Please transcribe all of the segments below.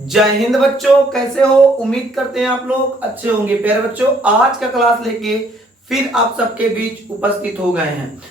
जय हिंद बच्चों, कैसे हो? उम्मीद करते हैं आप लोग अच्छे होंगे। प्यारे बच्चों, आज का क्लास लेके फिर आप सबके बीच उपस्थित हो गए हैं।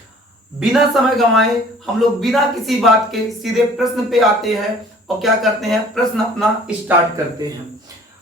बिना समय गंवाए हम लोग बिना किसी बात के सीधे प्रश्न पे आते हैं और क्या करते हैं, प्रश्न अपना स्टार्ट करते हैं।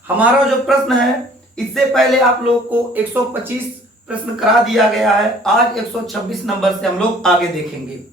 हमारा जो प्रश्न है, इससे पहले आप लोग को 125 प्रश्न करा दिया गया है। आज 126 नंबर से हम लोग आगे देखेंगे।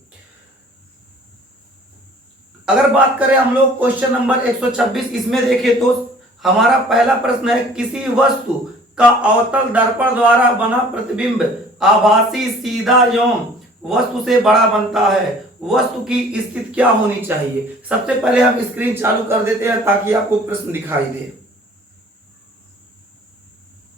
अगर बात करें हम लोग क्वेश्चन नंबर 126, इसमें देखें तो हमारा पहला प्रश्न है, किसी वस्तु का अवतल दर्पण द्वारा बना प्रतिबिंब आभासी, सीधा एवं वस्तु से बड़ा बनता है। वस्तु की स्थिति क्या होनी चाहिए? सबसे पहले हम स्क्रीन चालू कर देते हैं ताकि आपको प्रश्न दिखाई दे।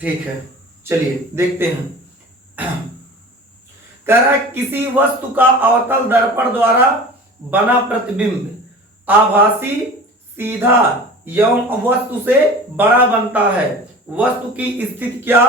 ठीक है, चलिए देखते हैं। कह रहा है, किसी वस्तु का अवतल दर्पण द्वारा बना प्रतिबिंब आभासी, सीधा एवं वस्तु से बड़ा बनता है। वस्तु की स्थिति क्या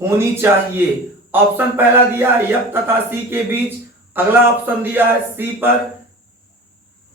होनी चाहिए? ऑप्शन पहला दिया है एफ तथा सी के बीच, अगला ऑप्शन दिया है सी पर,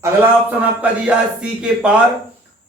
अगला ऑप्शन आपका दिया है सी के पार,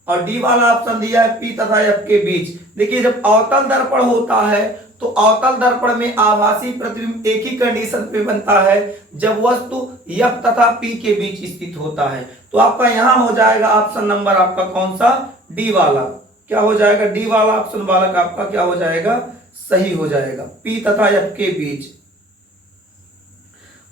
और डी वाला ऑप्शन दिया है पी तथा एफ के बीच। देखिए, जब अवतल दर्पण होता है तो अवतल दर्पण में आभासी प्रतिबिंब एक ही कंडीशन पे बनता है, जब वस्तु एफ तथा पी के बीच स्थित होता है। तो आपका यहां हो जाएगा ऑप्शन नंबर आपका कौन सा? डी वाला। क्या हो जाएगा? डी वाला ऑप्शन वाला का आपका क्या हो जाएगा? सही हो जाएगा, पी तथा एफ के बीच।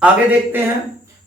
आगे देखते हैं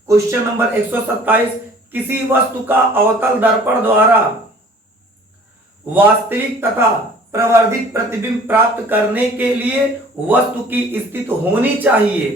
क्वेश्चन नंबर 127, किसी वस्तु का अवतल दर्पण द्वारा वास्तविक तथा प्रवर्धित प्रतिबिंब प्राप्त करने के लिए वस्तु की स्थिति होनी चाहिए।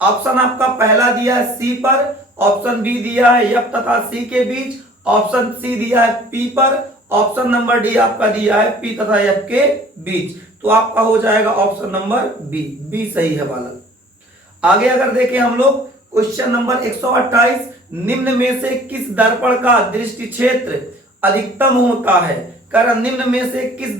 ऑप्शन आपका पहला दिया है सी पर, ऑप्शन बी दिया है एफ तथा सी के बीच, ऑप्शन सी दिया है पी पर, ऑप्शन नंबर डी आपका दिया है पी तथा एफ के बीच। तो आपका हो जाएगा ऑप्शन नंबर बी, बी सही है बालक। आगे अगर देखें हम लोग क्वेश्चन नंबर 128, निम्न में से किस दर्पण का दृष्टि क्षेत्र अधिकतम होता है? कारण निम्न में से किस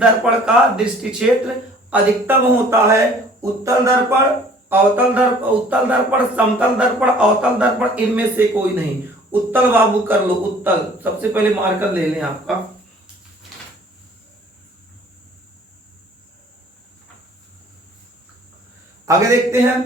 दर्पण का दृष्टि क्षेत्र अधिकतम होता है? उत्तल दर्पण, अवतल दर्पण, उत्तल दर्पण, समतल दर्पण, अवतल दर्पण, इनमें से कोई नहीं। उत्तल बाबू कर लो, उत्तल। सबसे पहले मार्कर ले लें आपका। आगे देखते हैं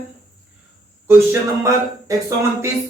क्वेश्चन नंबर 129,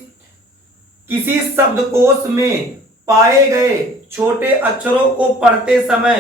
किसी शब्दकोश में पाए गए छोटे अक्षरों को पढ़ते समय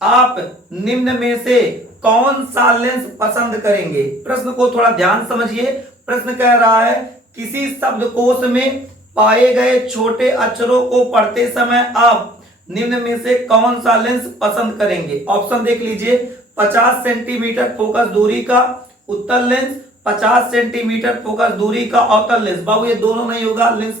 आप निम्न में से कौन सा लेंस पसंद करेंगे? प्रश्न को थोड़ा ध्यान समझिए। प्रश्न कह रहा है, किसी शब्दकोश में पाए गए छोटे अक्षरों को पढ़ते समय आप निम्न में से कौन सा लेंस पसंद करेंगे? ऑप्शन देख लीजिए, 50 सेंटीमीटर फोकस दूरी का उत्तल लेंस, 50 सेंटीमीटर फोकस दूरी का अवतल लेंस। बाबू ये दोनों नहीं होगा, लेंस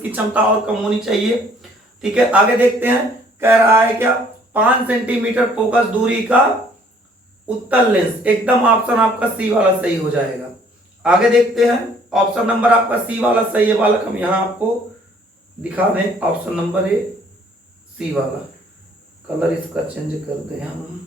की क्षमता और कम होनी चाहिए। ठीक है, आगे देखते हैं। कह रहा है क्या, 5 सेंटीमीटर फोकस दूरी का उत्तल लेंस। एकदम ऑप्शन आपका सी वाला सही हो जाएगा। आगे देखते हैं, ऑप्शन नंबर आपका सी वाला सही है बालक। हम यहां आपको दिखा दें, ऑप्शन नंबर ए सी वाला। कलर इसका चेंज कर दें हम।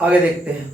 आगे देखते हैं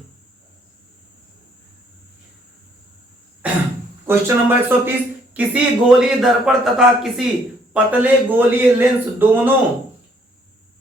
क्वेश्चन नंबर 130, किसी गोलीय दर्पण तथा किसी पतले गोलीय लेंस दोनों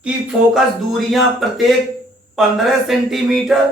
की फोकस दूरियां प्रत्येक 15 सेंटीमीटर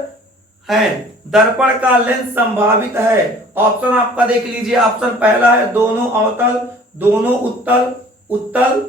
हैं। दर्पण का लेंस संभावित है। ऑप्शन आपका देख लीजिए, ऑप्शन पहला है दोनों अवतल, दोनों उत्तल, उत्तल,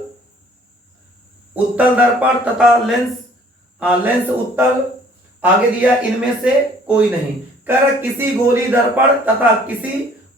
उत्तल दर्पण तथा लेंस लेंस उत्तल। आगे दिया इनमें से कोई नहीं। कर किसी गोलीय दर्पण तथा किसी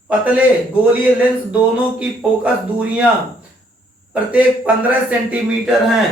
पतले गोलीय लेंस दोनों की फोकस दूरियां प्रत्येक 15 सेंटीमीटर हैं।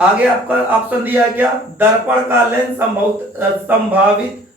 आगे आपका ऑप्शन दिया है क्या, दर्पण का लेंस संभावित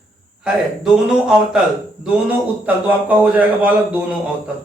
है दोनों अवतल, दोनों उत्तल। तो आपका हो जाएगा बालक दोनों अवतल।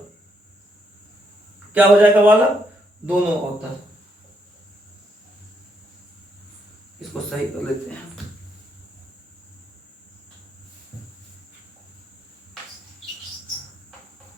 क्या हो जाएगा बालक? दोनों अवतल। इसको सही कर लेते हैं।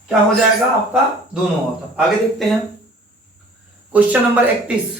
क्या हो जाएगा आपका? दोनों अवतल। आगे देखते हैं क्वेश्चन नंबर 31,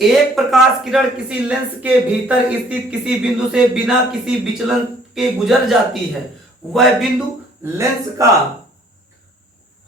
एक प्रकाश किरण किसी लेंस के भीतर स्थित किसी बिंदु से बिना किसी विचलन के गुजर जाती है वह बिंदु लेंस का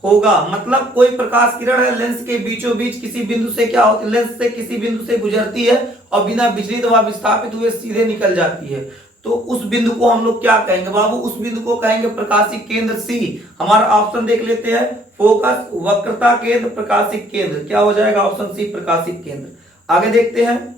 होगा। मतलब कोई प्रकाश किरण है लेंस के बीचों बीच किसी बिंदु से क्या होती है, लेंस से किसी बिंदु से गुजरती है और बिना बिजली द्वारा विस्थापित हुए सीधे निकल जाती है, तो उस बिंदु को हम लोग क्या कहेंगे बाबू, उस बिंदु को कहेंगे प्रकाशिक केंद्र। सी हमारा ऑप्शन देख लेते हैं, फोकस, वक्रता केंद्र, प्रकाशिक केंद्र, क्या हो जाएगा ऑप्शन सी प्रकाशिक केंद्र। आगे देखते हैं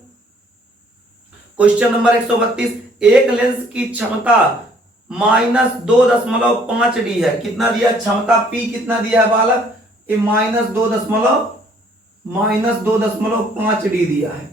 क्वेश्चन नंबर 132, एक लेंस की क्षमता -2.5D है। कितना दिया क्षमता, P कितना दिया है बालक, ये -2.5D दिया है।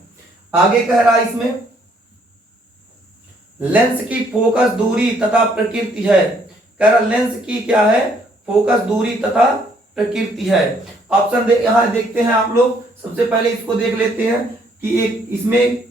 आगे कह रहा है इसमें लेंस की फोकस दूरी तथा प्रकृति है। कह रहा लेंस की क्या है, फोकस दूरी तथा प्रकृति है। ऑप्शन यहां देखते हैं आप लोग, सबसे पहले इसको देख लेते हैं कि एक इसमें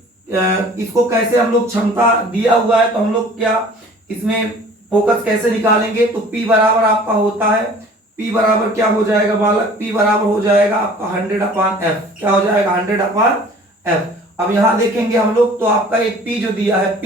इसको कैसे हम लोग क्षमता दिया हुआ है, तो हम लोग क्या इसमें फोकस कैसे निकालेंगे, तो P बराबर आपका होता है, P बराबर क्या हो जाएगा बालक, P बराबर हो जाएगा आपका 100/f, क्या हो जाएगा 100/f। अब यहां देखेंगे हम लोग, तो आपका एक P जो दिया है P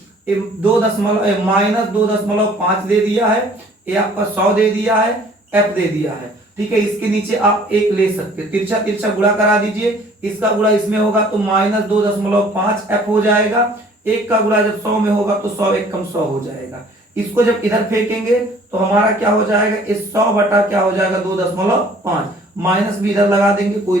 -2.5 दे दिया है, ये आपका 100 दे दिया है, f दे दिया है, ठीक है। इसके नीचे आप एक ले सकते हैं, तिरछा तिरछा गुणा करा दीजिए, इसका गुणा इसमें होगा तो -2.5f हो जाएगा, एक का गुणा जब 100 में होगा तो 100 एक कम 100 हो जाएगा। इसको जब इधर फेंकेंगे तो हमारा क्या हो जाएगा, इस 100 बटा क्या हो जाएगा 2.5, माइनस भी इधर लगा देंगे, कोई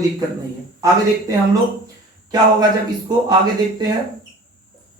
दिक्कत नहीं है। आगे देखते हैं हम लोग क्या होगा, जब इसको आगे देखते हैं,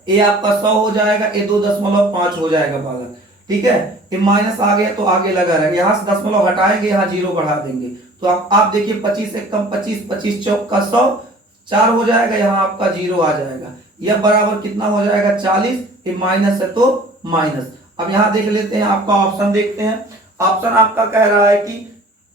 ये आपका 100 हो जाएगा, ये 2.5 हो जाएगा बालक, ठीक है। ये माइनस आ गया तो आगे लगा रहेगा, यहाँ से दशमलव हटाएंगे, यहाँ 0 बढ़ा देंगे, तो आप देखिए 25 एक कम 25, 25 चौक का 100, 4 हो जाएगा, यहाँ आपका 0 आ जाएगा। यह बराबर कितना हो जाएगा 40, ये माइनस है तो माइनस। अब यहाँ देख लेते हैं, आपका ऑप्शन देखते हैं। ऑप्शन आपका कह रहा है कि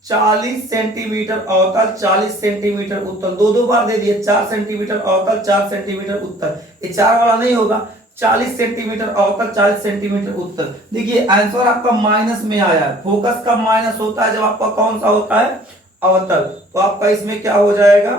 40 सेंटीमीटर अवतल, 40 सेंटीमीटर उत्तल, दो बार दे दिए, 4 सेंटीमीटर अवतल, 4 सेंटीमीटर उत्तल, ये 4 वाला नहीं होगा, 40 सेंटीमीटर अवतल, 40 सेंटीमीटर उत्तल। देखिए आंसर आपका माइनस में आया है, फोकस का माइनस होता है जब आपका कौन सा होता है, अवतल, तो आपका इसमें क्या हो जाएगा,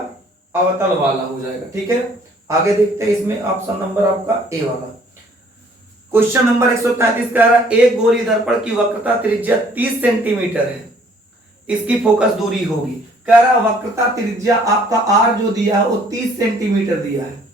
अवतल वाला हो जाएगा, ठीक है। आगे देखते हैं, इसमें ऑप्शन नंबर आपका ए वाला। क्वेश्चन नंबर 133 कह रहा है एक गोली दर्पण की वक्रता त्रिज्या 30 सेंटीमीटर है, इसकी फोकस दूरी होगी। कह रहा वक्रता त्रिज्या आपका आर जो दिया है वो 30 सेंटीमीटर दिया है।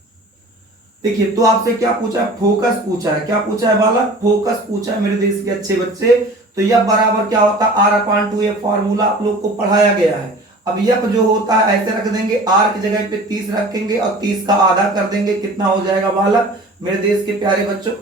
देखिए तो आपसे क्या पूछा है, फोकस पूछा है, क्या पूछा है बालक, फोकस पूछा है मेरे देश के अच्छे बच्चे। तो यह बराबर क्या होता है, R/2, ये फॉर्मूला आप लोग को पढ़ाया गया है। अब यह जो होता है ऐसे रख देंगे, आर की जगह पे 30 रखेंगे और 30 का आधा कर देंगे, कितना हो जाएगा बालक मेरे देश के प्यारे बच्चों,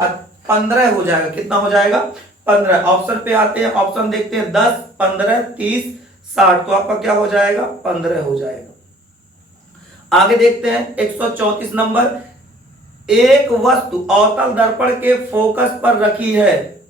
15 हो जाएगा। कितना हो जाएगा 15। ऑप्शन पे आते हैं, ऑप्शन देखते हैं 10, 15, 30, 60, तो आपका क्या हो जाएगा 15 हो जाएगा। आगे देखते हैं 134 नंबर, एक वस्तु अवतल दर्पण के फोकस पर रखी है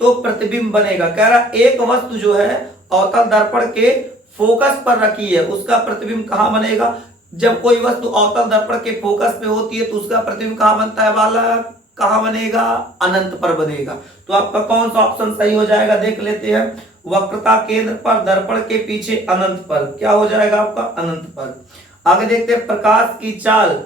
तो प्रतिबिंब बनेगा। कह रहा एक वस्तु जो है अवतल दर्पण के फोकस पर रखी है, उसका प्रतिबिंब कहां बनेगा। जब कोई वस्तु अवतल दर्पण के फोकस पे होती है तो उसका प्रतिबिंब कहां बनता है बालक, कहां बनेगा, अनंत पर बनेगा। तो आपका कौन सा ऑप्शन सही हो जाएगा, देख लेते हैं। वक्रता केंद्र पर, दर्पण के पीछे, अनंत पर, क्या हो जाएगा आपका अनंत पर। आगे देखते हैं प्रकाश की चाल,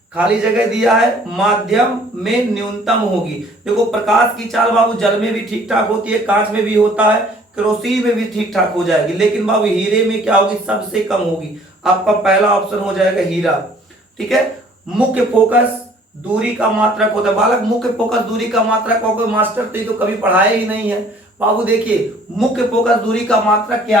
खाली जगह दिया है, माध्यम में न्यूनतम होगी। देखो प्रकाश की चाल बाबू जल में भी ठीक ठाक होती है, कांच में भी होता है, केरोसिन में भी ठीक ठाक हो जाएगी, लेकिन बाबू हीरे में क्या होगी, सबसे कम होगी। आपका पहला ऑप्शन हो जाएगा हीरा, ठीक है। मुख्य फोकस दूरी का मात्रक होता है बालक, मुख्य फोकस दूरी का मात्रक होगा, मास्टर तो ये तो कभी पढ़ाया ही नहीं है बाबू। देखिए मुख्य फोकस दूरी का मात्रक क्या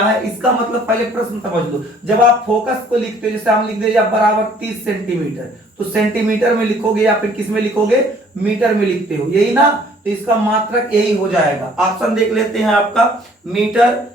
है, इसका मतलब पहले प्रश्न समझ लो। जब आप फोकस को लिखते हो, जैसे हम लिख दे बराबर 30 सेंटीमीटर, तो सेंटीमीटर में लिखोगे या फिर किस में लिखोगे, मीटर में लिखते हो, यही ना, तो इसका मात्रक यही हो जाएगा। ऑप्शन देख लेते हैं आपका मीटर,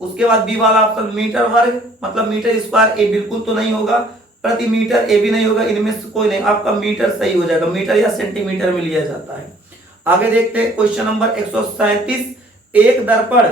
उसके बाद बी वाला ऑप्शन मीटर वर्ग, मतलब मीटर स्क्वायर, ए बिल्कुल तो नहीं होगा, प्रति मीटर ए भी नहीं होगा, इनमें से कोई नहीं, आपका मीटर सही हो जाएगा, मीटर या सेंटीमीटर में लिया जाता है। आगे देखते हैं क्वेश्चन नंबर 137, एक दर्पण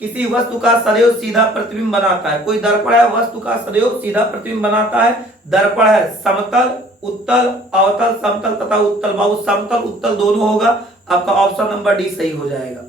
किसी वस्तु का सदैव सीधा प्रतिबिंब बनाता है। कोई दर्पण है, वस्तु का सदैव सीधा प्रतिबिंब बनाता है। दर्पण है समतल, उत्तल, अवतल, समतल तथा उत्तल। बाबू समतल उत्तल दोनों होगा, आपका ऑप्शन नंबर डी सही हो जाएगा।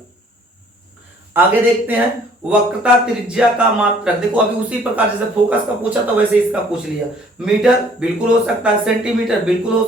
आगे देखते हैं वक्रता त्रिज्या का मात्रक। देखो अभी उसी प्रकार जैसे फोकस का पूछा था वैसे इसका पूछ लिया। मीटर बिल्कुल हो सकता है, सेंटीमीटर बिल्कुल हो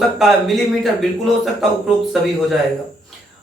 सकता है, मिलीमीटर बिल्कुल हो सकता है, उपरोक्त सभी हो जाएगा।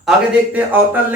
आगे देखते हैं अवतल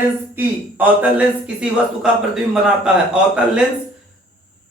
लेंस किसी वस्तु का प्रतिबिंब बनाता है। अवतल लेंस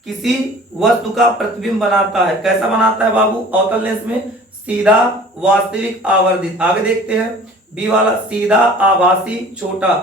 किसी वस्तु का प्रतिबिंब बनाता है। कैसा बनाता है बाबू? अवतल लेंस में सीधा, वास्तविक, आवर्धित। आगे देखते हैं बी वाला, सीधा, आभासी, छोटा।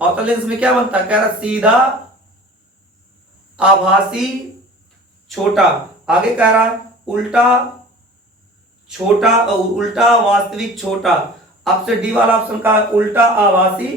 अवतल लेंस में क्या बनता है? कह रहा सीधा, आभासी, छोटा। आगे कह रहा उल्टा, छोटा, उल्टा, वास्तविक, छोटा। आपसे डी वाला ऑप्शन का है उल्टा, आभासी,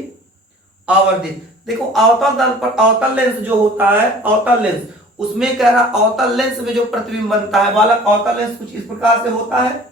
आवर्धित। देखो अवतल दर्पण, अवतल लेंस जो होता है, अवतल लेंस, उसमें कह रहा अवतल लेंस में जो प्रतिबिंब बनता है बालक, अवतल लेंस कुछ इस प्रकार से होता है।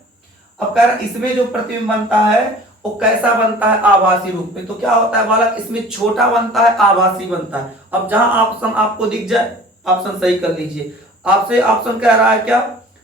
अब कह रहा इसमें जो प्रतिबिंब बनता है वो कैसा बनता है? आभासी रूप में। तो क्या होता है बालक? इसमें छोटा बनता है, आभासी बनता है। अब जहां ऑप्शन आपको दिख जाए ऑप्शन सही कर लीजिए। आपसे ऑप्शन कह रहा है क्या?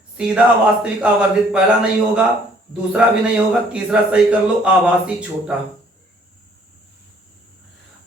सीधा, वास्तविक, आवर्धित। पहला नहीं होगा, दूसरा भी नहीं होगा, तीसरा सही कर लो, आभासी, छोटा।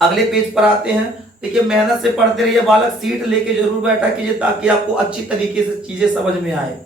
अगले पेज पर आते हैं। देखिए मेहनत से पढ़ते रहिए बालक, सीट लेके जरूर बैठा कीजिए ताकि आपको अच्छी तरीके से चीजें समझ में आए।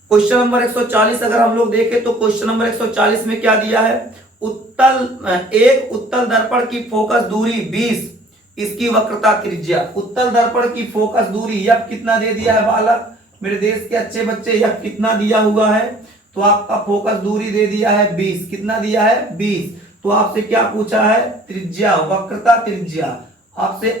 क्वेश्चन नंबर 140 अगर हम लोग देखें तो क्वेश्चन नंबर 140 में क्या दिया है? एक उत्तल दर्पण की फोकस दूरी 20, इसकी वक्रता त्रिज्या। उत्तल दर्पण की फोकस दूरी यह कितना दे दिया है बालक? मेरे देश के अच्छे बच्चे, यह कितना दिया हुआ है? तो आपका फोकस दूरी दे दिया है 20। कितना दिया है? 20। तो आपसे क्या पूछा है? त्रिज्या, वक्रता त्रिज्या। आपसे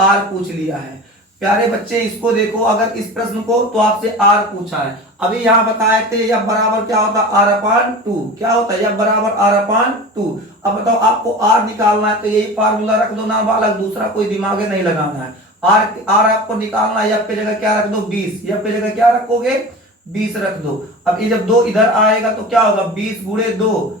आर पूछ लिया है। प्यारे बच्चे इसको देखो, अगर इस प्रश्न को तो आपसे आर पूछा है। अभी यहां बताए थे यह बराबर क्या होता है? R upon 2। क्या होता है? यह बराबर आर अपान 2। अब बताओ आपको आर निकालना है तो यही फार्मूला रख दो ना बालक, दूसरा कोई दिमाग नहीं लगाना है। आर आपको निकालना है, यह पे जगह क्या रख दो? 20। यह पे जगह क्या रखोगे? 20 रख दो। अब ये जब 2 इधर आएगा तो क्या होगा? 20 गुणे 2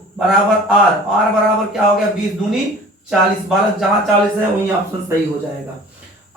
बराबर आर। आर बराबर क्या हो गया? 20 दूनी 40। बालक जहां 40 है वही ऑप्शन सही हो जाएगा।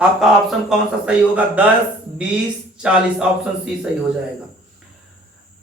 आपका ऑप्शन कौन सा सही होगा? 10, 20, 40। ऑप्शन सी सही हो जाएगा।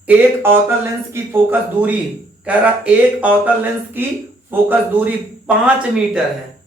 एक अवतल लेंस की फोकस दूरी, कह रहा एक अवतल लेंस की फोकस दूरी 5 मीटर है।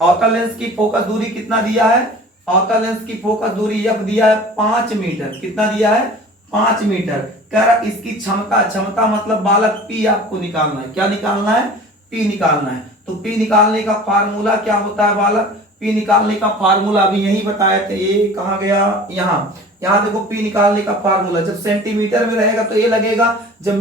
अवतल लेंस की फोकस दूरी कितना दिया है? अवतल लेंस की फोकस दूरी यह दिया है 5 मीटर। कितना दिया है? 5 मीटर। कह रहा इसकी क्षमता, क्षमता मतलब बालक पी आपको निकालना है। क्या निकालना है? पी निकालना है। तो पी निकालने का फार्मूला क्या होता है बालक? पी निकालने का फार्मूला अभी यही बताए थे। ये कहां गया? यहाँ। यहाँ देखो पी निकालने का फार्मूला, जब सेंटीमीटर में रहेगा तो ये लगेगा, जब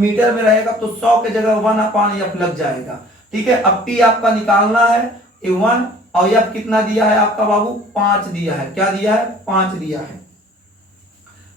मीटर में रहेगा तो 100 के जगह 1/f लग जाएगा। ठीक है। अब पी आपका निकालना है 1 और एफ कितना दिया है आपका बाबू? 5 दिया है। क्या दिया है? 5 दिया है।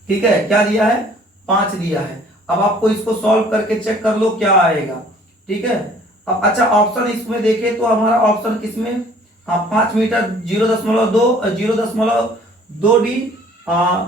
ठीक है। क्या दिया है? 5 दिया है। अब आपको इसको सॉल्व करके चेक कर लो क्या आएगा। ठीक है। अब अच्छा ऑप्शन इसमें देखें तो हमारा ऑप्शन किसमें? हाँ 5 मीटर 0.2 डी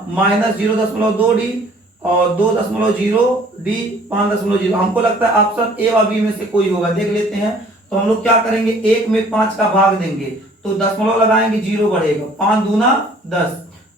माइनस 0.2 डी और 2.0 डी 5.0। हमको लगता है ऑप्शन ए व बी में से कोई होगा, देख लेते हैं। तो हम लोग क्या करेंगे? 1 में 5 का भाग देंगे तो दशमलव लगाएंगे, 0 बढ़ेगा। 5 दूना 10,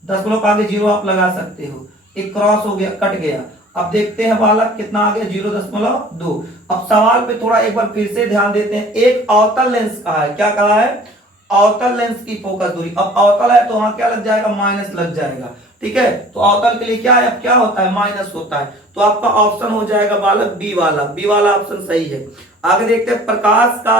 दशमलव का आगे 0 आप लगा सकते हो। एक क्रॉस हो गया, कट गया। अब देखते हैं बालक कितना आ गया? 0.2। अब सवाल पे थोड़ा एक बार फिर से ध्यान देते हैं। एक अवतल लेंस का है। क्या कहा है? अवतल लेंस की फोकस दूरी। अब अवतल है तो वहां क्या लग जाएगा? माइनस लग जाएगा। ठीक है। तो अवतल के लिए क्या है? अब क्या होता है? माइनस होता है। तो आपका ऑप्शन हो जाएगा बालक बी वाला। बी वाला ऑप्शन सही है। आगे देखते हैं प्रकाश का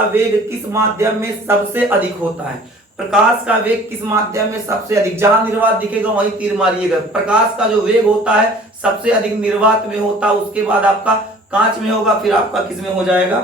वेग किस माध्यम में सबसे अधिक होता है? प्रकाश का वेग किस माध्यम में सबसे अधिक? जहां निर्वात दिखेगा वहीं तीर मारिएगा। प्रकाश का जो वेग होता है सबसे अधिक निर्वात में होता है, उसके बाद आपका कांच में होगा, फिर आपका किस में हो जाएगा?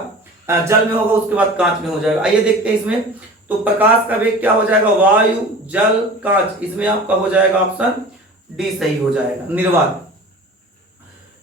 जल में होगा, उसके बाद कांच में हो जाएगा। आइए देखते हैं इसमें। तो प्रकाश का वेग क्या हो जाएगा? वायु, जल, कांच। इसमें आपका हो जाएगा ऑप्शन डी सही हो जाएगा, निर्वात।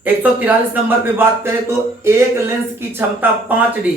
143 नंबर पे बात करें तो एक लेंस की क्षमता 5D,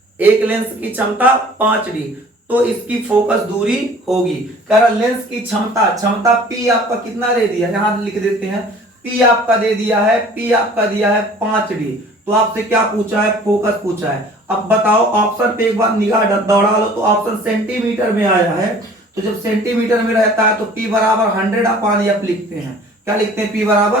एक लेंस की क्षमता 5D, तो इसकी फोकस दूरी होगी। कह रहा लेंस की क्षमता, क्षमता P आपका कितना दे दिया? यहां लिख देते हैं। P आपका दे दिया है, P आपका दिया है 5D। तो आपसे क्या पूछा है? फोकस पूछा है। अब बताओ ऑप्शन पे एक बार निगाह दौड़ा लो तो ऑप्शन सेंटीमीटर में आया है। तो जब सेंटीमीटर में रहता है तो P बराबर 100/f लिखते हैं। क्या लिखते हैं? P बराबर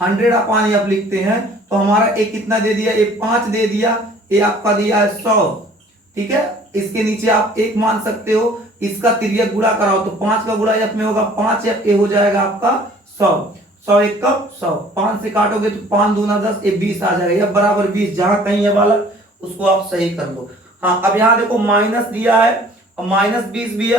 100/f लिखते हैं। तो हमारा एक कितना दे दिया? एक 5 दे दिया। ये आपका दिया है 100। ठीक है। इसके नीचे आप 1 मान सकते हो। इसका तिर्यक गुणा कराओ तो 5 का गुणा f में होगा, 5f ये हो जाएगा आपका 100। 100 एक कप 100, 5 से काटोगे तो 5 दूना 10, ये 20 आ जाएगा। f बराबर 20 जहां कहीं है बालक उसको आप सही कर लो। हाँ, अब यहाँ देखो माइनस दिया है और -20 भी है,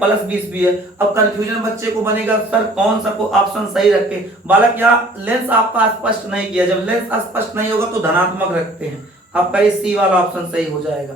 +20 भी है। अब कंफ्यूजन बच्चे को बनेगा, सर कौन सा ऑप्शन सही रखे। बालक यहाँ लेंस आपका स्पष्ट नहीं किया, जब लेंस स्पष्ट नहीं होगा तो धनात्मक रखते हैं। आपका ये सी वाला ऑप्शन सही हो जाएगा।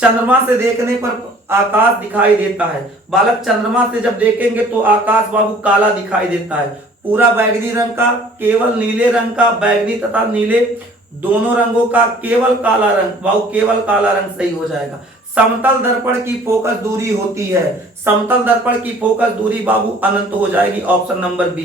चंद्रमा से देखने पर आकाश दिखाई देता है। बालक चंद्रमा से जब देखेंगे तो आकाश बाबू काला दिखाई देता है, पूरा बैगनी रंग का, केवल नीले रंग का, बैगनी तथा नीले दोनों रंगों का केवल काला रंग, बाबू केवल काला रंग सही हो जाएगा। समतल दर्पण की फोकस दूरी होती है, समतल दर्पण की फोकस दूरी बाबू अनंत हो जाएगी, ऑप्शन नंबर बी।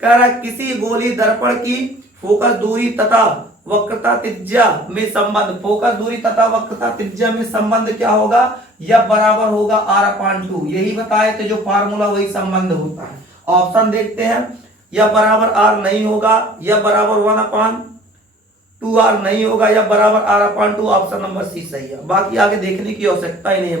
कह रहा है किसी गोली दर्पण की फोकस दूरी तथा वक्रता त्रिज्या में संबंध, फोकस दूरी तथा वक्रता त्रिज्या में संबंध क्या होगा, यह बराबर होगा r/2। यही बताए थे जो फार्मूला, वही संबंध होता है। ऑप्शन देखते हैं, यह बराबर r नहीं होगा, यह बराबर 1/2r नहीं होगा, यह बराबर r/2, ऑप्शन नंबर सी सही है। बाकी आगे देखने की आवश्यकता ही नहीं है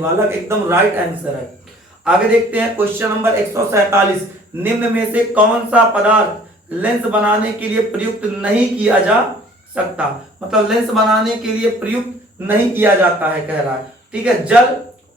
बालक, एकदम राइट आंसर है। आगे देखते हैं क्वेश्चन नंबर 147, निम्न में से कौन सा पदार्थ लेंस बनाने के लिए प्रयुक्त नहीं किया जा सकता, मतलब लेंस बनाने के लिए प्रयुक्त नहीं किया जाता है कह रहा है। ठीक है,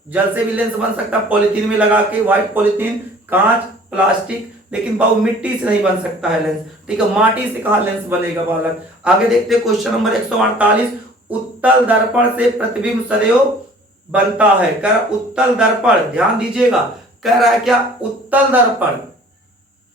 जल से भी लेंस बन सकता है, पॉलिथीन में लगा के, व्हाइट पॉलिथीन, कांच, प्लास्टिक, लेकिन बाबू मिट्टी से नहीं बन सकता है लेंस। ठीक है, माटी से कहां लेंस बनेगा बालक। आगे देखते हैं क्वेश्चन नंबर 148, उत्तल दर्पण से प्रतिबिंब सदैव बनता है। कह रहा उत्तल दर्पण, ध्यान दीजिएगा, कह रहा है क्या, उत्तल दर्पण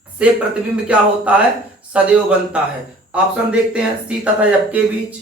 से प्रतिबिंब क्या होता है, सदैव बनता है। ऑप्शन देखते हैं, सी तथा एफ के बीच।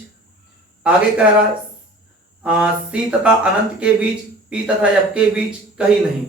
आगे कह रहा है सी तथा अनंत के बीच, पी तथा एफ के बीच, कहीं नहीं।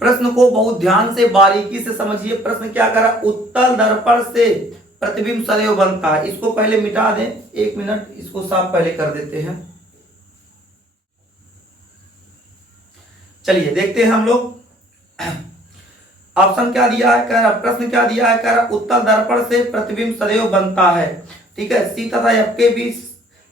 प्रश्न को बहुत ध्यान से बारीकी से समझिए। प्रश्न क्या कर रहा है, उत्तल दर्पण से प्रतिबिंब सदैव बनता है। इसको पहले मिटा दें, 1 मिनट, इसको साफ पहले कर देते हैं। चलिए देखते हैं हम लोग ऑप्शन क्या दिया है, कह रहा प्रश्न क्या दिया है, कह रहा उत्तल दर्पण से प्रतिबिंब सदैव बनता है। ठीक है, सी तथा एफ के बीच,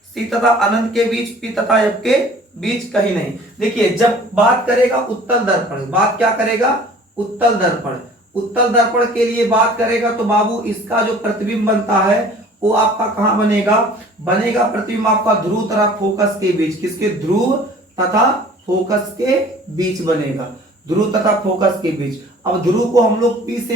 सी तथा अनंत के बीच, पी तथा एफ के बीच, कहीं नहीं। देखिए जब बात करेगा उत्तल दर्पण, बात क्या करेगा, उत्तल दर्पण, उत्तल दर्पण के लिए बात करेगा तो बाबू इसका जो प्रतिबिंब बनता है वो आपका कहां बनेगा, बनेगा प्रतिबिंब आपका ध्रुव तथा फोकस के बीच। किसके, ध्रुव तथा फोकस के बीच बनेगा, ध्रुव तथा फोकस के बीच। अब ध्रुव को हम लोग P से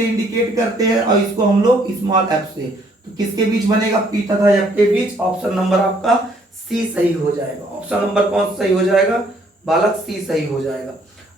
इंडिकेट करते हैं और इसको हम लोग स्मॉल f से, तो किसके बीच बनेगा, P तथा F के बीच। ऑप्शन नंबर आपका सी सही हो जाएगा। ऑप्शन नंबर कौन सही हो जाएगा बालक, सी सही हो जाएगा।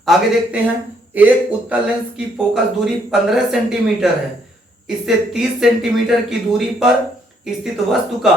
आगे देखते हैं, एक उत्तल लेंस की फोकस दूरी 15 सेंटीमीटर है, इससे 30 सेंटीमीटर की दूरी पर स्थित वस्तु का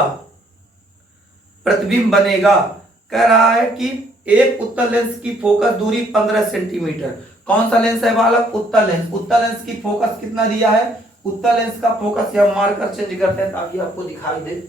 प्रतिबिंब बनेगा। कह रहा है कि एक उत्तल लेंस की फोकस दूरी 15 सेंटीमीटर, कौन सा लेंस है बालक, उत्तल लेंस। उत्तल लेंस की फोकस कितना दिया है, उत्तल लेंस का फोकस यह मार्कर चेंज करते हैं ताकि आपको दिखाई दे।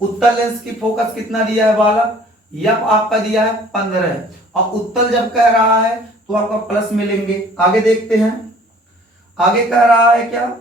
उत्तल लेंस की फोकस कितना दिया है बालक, यह आपका दिया है 15, और उत्तल जब कह रहा है तो आपका प्लस में लेंगे। आगे देखते हैं, आगे कह रहा है क्या,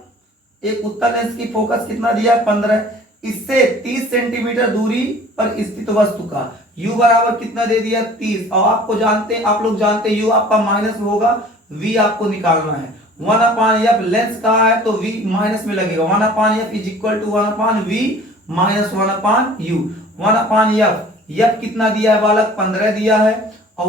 एक उत्तल लेंस की फोकस कितना दिया है 15, इससे 30 सेंटीमीटर दूरी पर स्थित वस्तु का u बराबर कितना दे दिया 30, और आपको जानते हैं, आप लोग जानते हैं u आपका माइनस में होगा, v आपको निकालना है। 1/f लेंस कहा है तो v माइनस में लगेगा, 1/f is equal to 1/v minus 1/u। 1/f f कितना दिया है बालक, 15 दिया है, और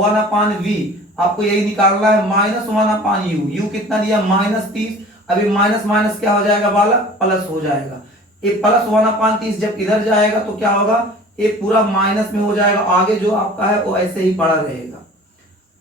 1/v आपको यही निकालना है, माइनस 1/u। u कितना दिया, -30। अभी माइनस माइनस क्या हो जाएगा बालक, प्लस हो जाएगा। ये प्लस 1/30 जब इधर जाएगा तो क्या होगा, ये पूरा माइनस में हो जाएगा, आगे जो आपका है वो ऐसे ही पड़ा रहेगा।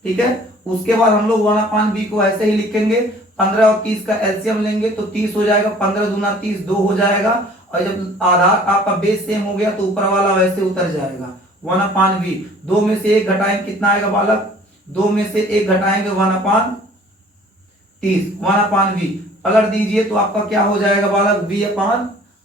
ठीक है, उसके बाद हम लोग 1/v को ऐसे ही लिखेंगे, 15 और 30 का एलसीएम लेंगे तो 30 हो जाएगा, 15 दूना 30, 2 हो जाएगा, और जब आधार आपका बेस सेम हो गया तो ऊपर वाला वैसे उतर जाएगा। 1/v, 2 में से 1 घटाएंगे कितना आएगा बालक, 2 में से 1 घटाएंगे 1/30, 1/v पलट दीजिए तो आपका क्या हो जाएगा बालक,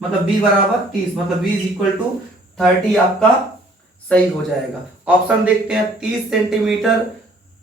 मतलब v बराबर 30, मतलब v इज इक्वल टू 30 आपका सही हो जाएगा। ऑप्शन देखते हैं, 30 सेंटीमीटर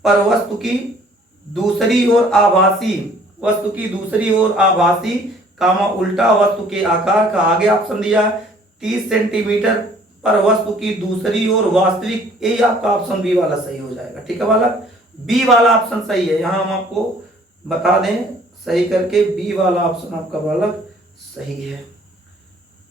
पर वस्तु की दूसरी ओर आभासी, वस्तु की दूसरी ओर आभासी कामा उल्टा वस्तु के आकार का। आगे ऑप्शन दिया है 30 सेंटीमीटर पर वस्तु की दूसरी ओर वास्तविक, यही आपका ऑप्शन बी वाला सही हो जाएगा। ठीक है बालक, बी वाला ऑप्शन सही है, यहां हम आपको बता दें सही करके, बी वाला ऑप्शन आपका बालक सही है।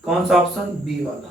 कौन सा ऑप्शन, बी वाला।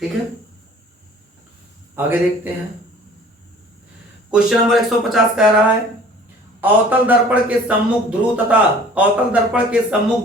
ठीक है, आगे देखते हैं। क्वेश्चन नंबर 150 कह रहा है अवतल दर्पण के सम्मुख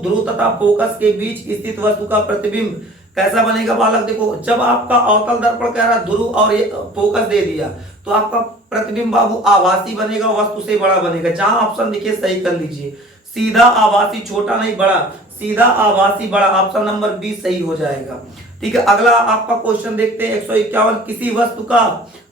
ध्रुव तथा फोकस के बीच स्थित वस्तु का प्रतिबिंब कैसा बनेगा बालक। देखो, जब आपका अवतल दर्पण कह रहा है ध्रुव और ये फोकस दे दिया तो आपका प्रतिबिंब बाबू आभासी बनेगा, वस्तु से बड़ा बनेगा। जहां ऑप्शन देखिए सही कर लीजिए, सीधा आभासी, छोटा नहीं बड़ा, सीधा आभासी बड़ा, ऑप्शन नंबर बी सही हो जाएगा। ठीक है, अगला आपका क्वेश्चन देखते हैं 151। किसी वस्तु का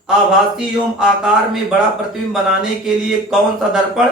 आभासी एवं आकार में बड़ा प्रतिबिंब बनाने के लिए कौन सा दर्पण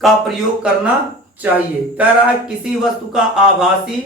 का प्रयोग करना चाहिए। कह रहा है किसी वस्तु का आभासी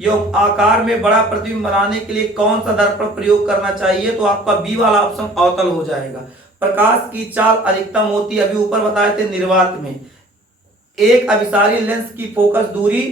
एवं आकार में बड़ा प्रतिबिंब बनाने के लिए कौन सा दर्पण प्रयोग करना चाहिए, तो आपका बी वाला ऑप्शन अवतल हो जाएगा। प्रकाश की चाल अधिकतम होती है, अभी ऊपर बताए थे निर्वात में। एक अभिसारी लेंस की फोकस दूरी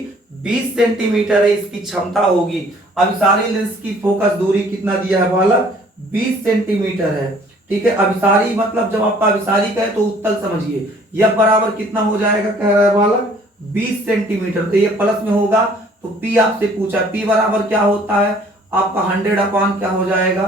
20 सेंटीमीटर है, इसकी क्षमता होगी। अभिसारी लेंस की फोकस दूरी कितना दिया है बालक, 20 सेंटीमीटर है। ठीक है, अभिसारी मतलब जब आपका अभिसारी कहे तो उत्तल समझिए। यह बराबर कितना हो जाएगा कह रहा है बालक, 20 सेंटीमीटर। तो ये प्लस में होगा, तो पी आपसे पूछा, पी बराबर क्या होता है आपका 100 अपॉन क्या हो जाएगा,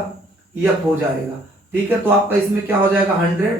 एफ हो जाएगा। ठीक है, तो आपका इसमें क्या हो जाएगा 100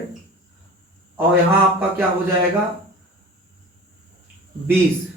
और यहां आपका क्या हो जाएगा 20।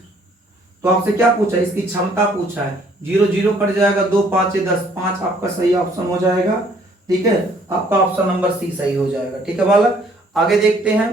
तो आपसे क्या पूछा, इसकी क्षमता पूछा है। 0 0 कट जाएगा, 2 5 10, 5 आपका सही ऑप्शन हो जाएगा। ठीक है, आपका ऑप्शन नंबर सी सही हो जाएगा। ठीक है बालक, आगे देखते हैं।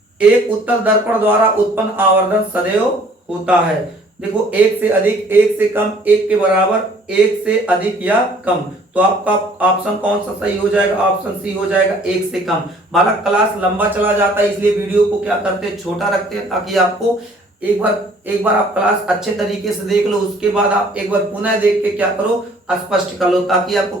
एक उत्तल दर्पण द्वारा उत्पन्न आवर्धन सदैव होता है। देखो, एक से अधिक, एक से कम, एक के बराबर, एक से अधिक या कम, तो आपका ऑप्शन कौन सा सही हो जाएगा, ऑप्शन सी हो जाएगा, एक से कम। बालक क्लास लंबा चला जाता है, इसलिए वीडियो को क्या करते हैं छोटा रखते हैं, ताकि आपको एक बार आप क्लास अच्छे तरीके से देख लो, उसके बाद आप एक बार पुनः देख के क्या करो, स्पष्ट कर लो, ताकि आपको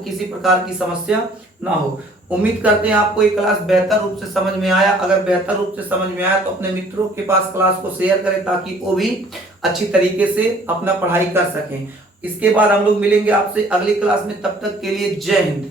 किसी प्रकार की समस्या ना हो। उम्मीद करते हैं आपको ये क्लास बेहतर रूप से समझ में आया। अगर बेहतर रूप से समझ में आया तो अपने मित्रों के पास क्लास को शेयर करें, ताकि वो भी अच्छी तरीके से अपना पढ़ाई कर सकें। इसके बाद हम लोग मिलेंगे आपसे अगली क्लास में, तब तक के लिए जय हिंद।